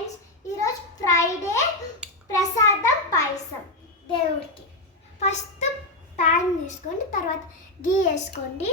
Friends, ఈరోజు Friday ప్రసాదం పాయసం దేవుడికి. ఫస్ట్ ప్యాన్ తీసుకోండి, తర్వాత గీ వేసుకోండి.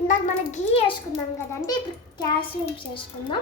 ఇందాక మనం గీ వేసుకున్నాం కదండి, ఇప్పుడు క్యాషియమ్స్ వేసుకుందాం.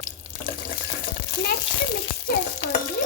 నెక్స్ట్ మిక్స్ చేసుకోండి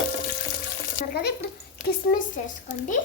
కదా. ఇప్పుడు కిస్మిస్ వేసుకోండి.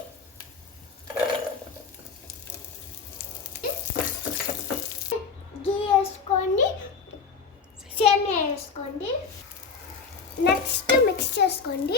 గీ వేసుకోండి, సేమియా వేసుకోండి. నెక్స్ట్ మిక్స్ చేసుకోండి.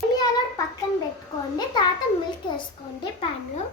సేమియాలో పక్కన పెట్టుకోండి. తర్వాత మిల్క్ వేసుకోండి ప్యాన్లో.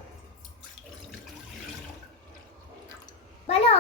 మళ్ళీ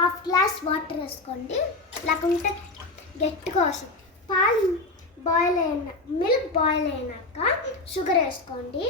హాఫ్ గ్లాస్ వాటర్ వేసుకోండి, లేకుంటే గట్టిగా వస్తుంది. పాలు మిల్క్ బాయిల్ అయినాక షుగర్ వేసుకోండి.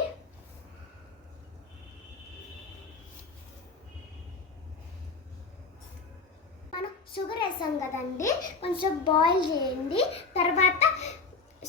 మనం షుగర్ వేసాం కదండి, కొంచెం బాయిల్ చేయండి. తర్వాత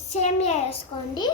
సేమియా వేసుకోండి.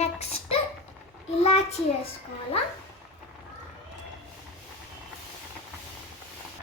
నెక్స్ట్ ఇలాచీ వేసుకోవాలా.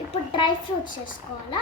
ఇప్పుడు డ్రై ఫ్రూట్స్ వేసుకోవాలా.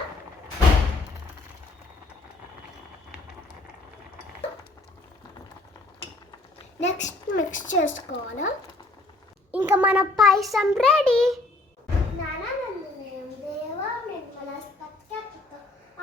నెక్స్ట్ మిక్స్ చేసుకోవాలా. ఇంకా మన పాయసం రెడీ.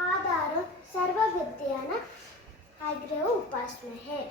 आधार सर्वविद्यान आग्रह उपासना है।